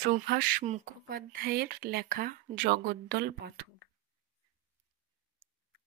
সুভাষ মুখোপাধ্যায়ের লেখা জগদ্দল পাথর।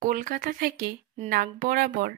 কলকাতা থেকে নাক বরাবর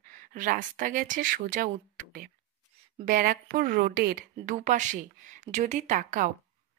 রাস্তা গেছে সোজা উত্তরে। ব্যারাকপুর রোডের দুপাশে যদি তাকাও,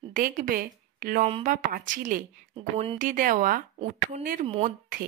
দেখবে লম্বা পাঁচিলে গণ্ডি দেওয়া উঠোনের মধ্যে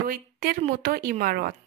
দৈত্যের মতো ইমারত,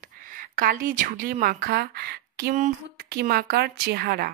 কালি ঝুলি মাখা কিম্ভূত কিমাকার চেহারা,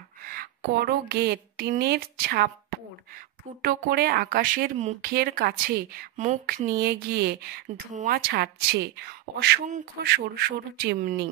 করো গেট, টিনের ছাপ্পর ফুটো করে আকাশের মুখের কাছে মুখ নিয়ে গিয়ে ধোঁয়া ছাড়ছে অসংখ্য সরু সরু চিমনি।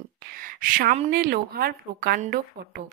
সামনে লোহার প্রকাণ্ড ফটক,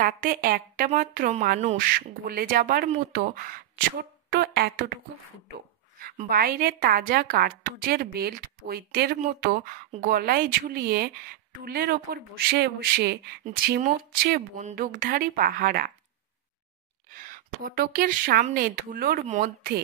তাতে একটা মাত্র মানুষ গলে যাবার মতো ছোট্ট এতটুকু ফুটো। বাইরে তাজা কার্তুজের বেল্ট পৈতের মতো গলায় ঝুলিয়ে টুলের ওপর বসে বসে ঝিমোচ্ছে বন্দুকধারী পাহারা। ফটকের সামনে ধুলোর মধ্যে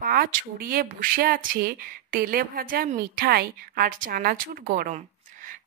পা ছড়িয়ে বসে আছে তেলে ভাজা মিঠাই আর চানাচুর গরম।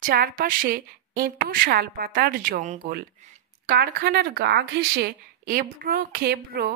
চারপাশে এঁটো শালপাতার জঙ্গল, কারখানার গা ঘেঁষে এবড়ো খেবড়ো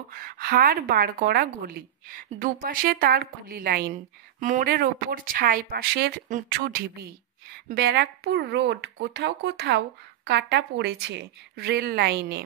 হাড় বার করা গলি, দুপাশে তার কুলি লাইন, মোড়ের ওপর ছাই পাশের উঁচু ঢিবি। ব্যারাকপুর রোড কোথাও কোথাও কাটা পড়েছে রেল লাইনে,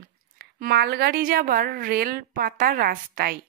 মালগাড়ি যাবার রেল পাতা রাস্তায়।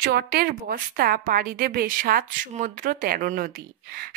চটের বস্তা পাড়ি দেবে 7 সমুদ্র 13 নদী।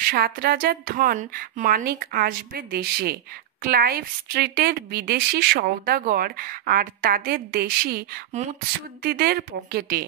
7 রাজার ধন মানিক আসবে দেশে। ক্লাইভ স্ট্রিটের বিদেশি সওদাগর আর তাদের দেশি মুৎসুদ্দিদের পকেটে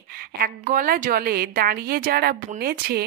এক গলা জলে দাঁড়িয়ে যারা বুনেছে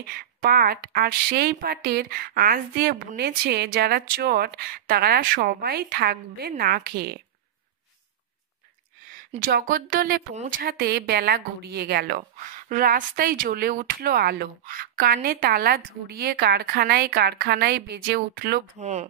পাট, আর সেই পাটের আঁচ দিয়ে বুনেছে যারা চট, তারা সবাই থাকবে না খেয়ে। জগদ্দলে পৌঁছাতে বেলা গড়িয়ে গেল। রাস্তায় জ্বলে উঠল আলো, কানে তালা ধরিয়ে কারখানায় কারখানায় বেজে উঠল ভোঁ।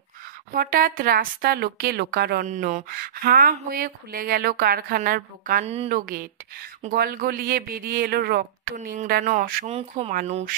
হঠাৎ রাস্তা লোকে লোকারণ্য, হাঁ হয়ে খুলে গেল কারখানার প্রকাণ্ড গেট। গলগলিয়ে বেরিয়ে এলো রক্ত নিংড়ানো অসংখ্য মানুষ।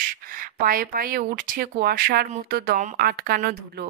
পায়ে পায়ে উঠছে কুয়াশার মতো দম আটকানো ধুলো।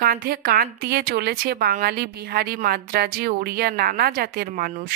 কাঁধে কাঁধ দিয়ে চলেছে বাঙালি, বিহারি, মাদ্রাজি, ওড়িয়া, নানা জাতের মানুষ।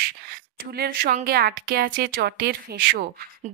চুলের সঙ্গে আটকে আছে চটের ফেঁসো,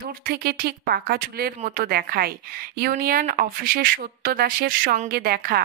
দূর থেকে ঠিক পাকা চুলের মতো দেখায়। ইউনিয়ন অফিসে সত্যদাসের সঙ্গে দেখা,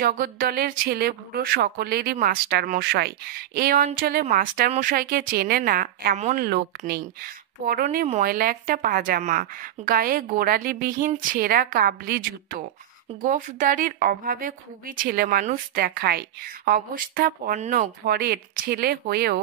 জগদ্দলের ছেলে বুড়ো সকলেরই মাস্টারমশাই। এই অঞ্চলে মাস্টারমশাইকে চেনে না এমন লোক নেই। পরনে ময়লা একটা পাজামা, গায়ে গোড়ালিবিহীন ছেঁড়া কাবলি জুতো, গোঁফদাড়ির অভাবে খুবই ছেলেমানুষ দেখায়। অবস্থাপন্ন ঘরের ছেলে হয়েও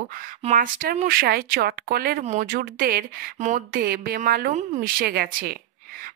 মাস্টারমশাই চটকলের মজুরদের মধ্যে বেমালুম মিশে গেছে।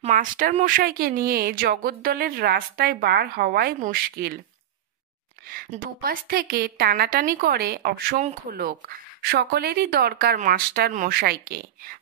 মাস্টারমশাইকে নিয়ে জগদ্দলের রাস্তায় বার হওয়াই মুশকিল। দুপাশ থেকে টানাটানি করে অসংখ্য লোক। সকলেরই দরকার মাস্টার মশাইকে।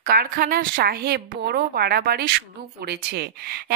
কারখানার সাহেব বড় বাড়াবাড়ি শুরু করেছে।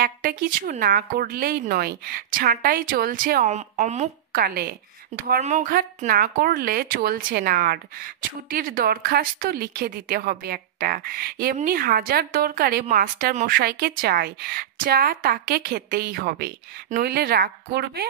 একটা কিছু না করলেই নয়, ছাঁটাই চলছে অমুককালে, ধর্মঘট না করলে চলছে না, আর ছুটির দরখাস্ত লিখে দিতে হবে একটা। এমনি হাজার দরকারে মাস্টার মশাইকে চাই, চা তাকে খেতেই হবে, নইলে রাগ করবে।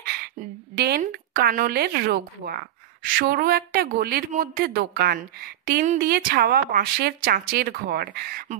ডেন কানলের রঘুয়া। সরু একটা গলির মধ্যে দোকান, টিন দিয়ে ছাওয়া বাঁশের চাঁচের ঘর।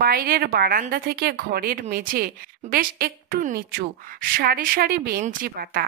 বাইরের বারান্দা থেকে ঘরের মেঝে বেশ একটু নিচু, সারি সারি বেঞ্চি পাতা।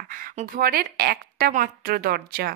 ঘরের একটা মাত্র দরজা,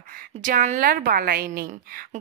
জানলার বালাই নেই।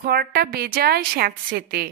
ঘরটা বেজায় স্যাঁতসেঁতে।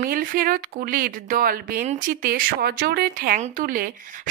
মিল ফেরত কুলির দল বেঞ্চিতে সজোরে ঠ্যাং তুলে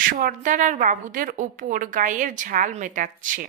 সর্দার আর বাবুদের ওপর গায়ের ঝাল মেটাচ্ছে।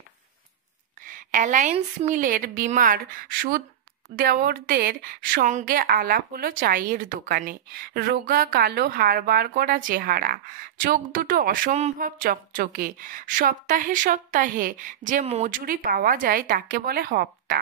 অ্যালায়েন্স মিলের বিমার সুদ দেওরদের সঙ্গে আলাপ হলো চায়ের দোকানে। রোগা কালো হাড় বার করা চেহারা, চোখ দুটো অসম্ভব চকচকে। সপ্তাহে সপ্তাহে যে মজুরি পাওয়া যায় তাকে বলে হপ্তা।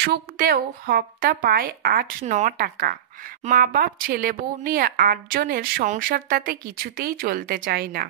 সুখদেও হপ্তা পায় 8-9 টাকা। মা বাপ ছেলে বউ নিয়ে 8 জনের সংসার তাতে কিছুতেই চলতে চায় না।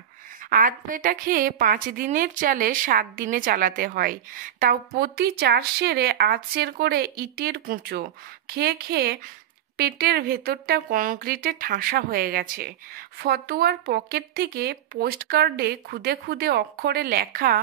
আধ পেটা খেয়ে 5 দিনের চালে 7 দিনে চালাতে হয়, তাও প্রতি 4 সেরে 8 সের করে ইটের কুঁচো খেয়ে খেয়ে পেটের ভেতরটা কংক্রিটে ঠাসা হয়ে গেছে। ফতুয়ার পকেট থেকে পোস্টকার্ডে খুদে খুদে অক্ষরে লেখা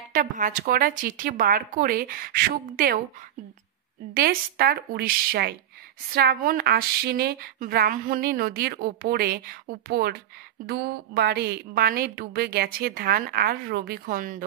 একটা ভাঁজ করা চিঠি বার করে সুখদেও দেশ তার উড়িষ্যায়। শ্রাবণ আশ্বিনে ব্রাহ্মণী নদীর উপর দুবারে বানে ডুবে গেছে ধান আর রবিখন্ড,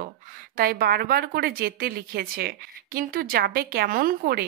তাই বারবার করে যেতে লিখেছে। কিন্তু যাবে কেমন করে?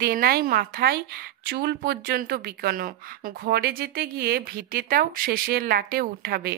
দেনাই মাথায় চুল পর্যন্ত বিকানো। ঘরে যেতে গিয়ে ভিটেটাও শেষের লাটে উঠাবে।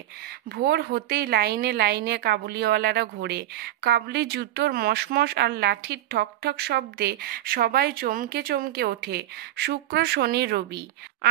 ভোর হতেই লাইনে লাইনে কাবুলিওয়ালারা ঘোরে। কাবলি জুতোর মশমশ আর লাঠির ঠক ঠক শব্দে সবাই চমকে চমকে ওঠে। শুক্র শনি রবি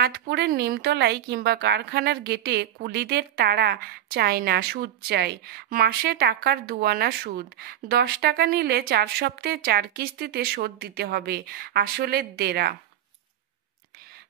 আঁতপুরের নিমতলায় কিংবা কারখানার গেটে কুলিদের তাড়া চায় না, সুদ চাই। মাসে টাকার দুয়ানা সুদ। 10 টাকা নিলে 4 সপ্তাহে 4 কিস্তিতে শোধ দিতে হবে আসলের দেনা।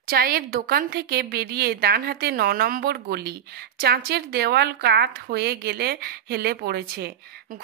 চায়ের দোকান থেকে বেরিয়ে ডান হাতে 9 নম্বর গলি। চাঁচের দেওয়াল কাত হয়ে গেলে হেলে পড়েছে।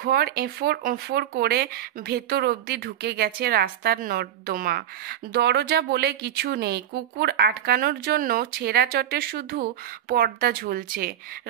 ঘর এঁফোড় ওঁফোড় করে ভেতর অবধি ঢুকে গেছে রাস্তার নর্দমা। দরজা বলে কিছু নেই, কুকুর আটকানোর জন্য ছেঁড়া চটে শুধু পর্দা ঝুলছে।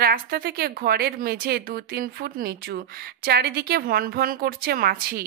রাস্তা থেকে ঘরের মেঝে 2-3 ফুট নিচু। চারিদিকে ভনভন করছে মাছি।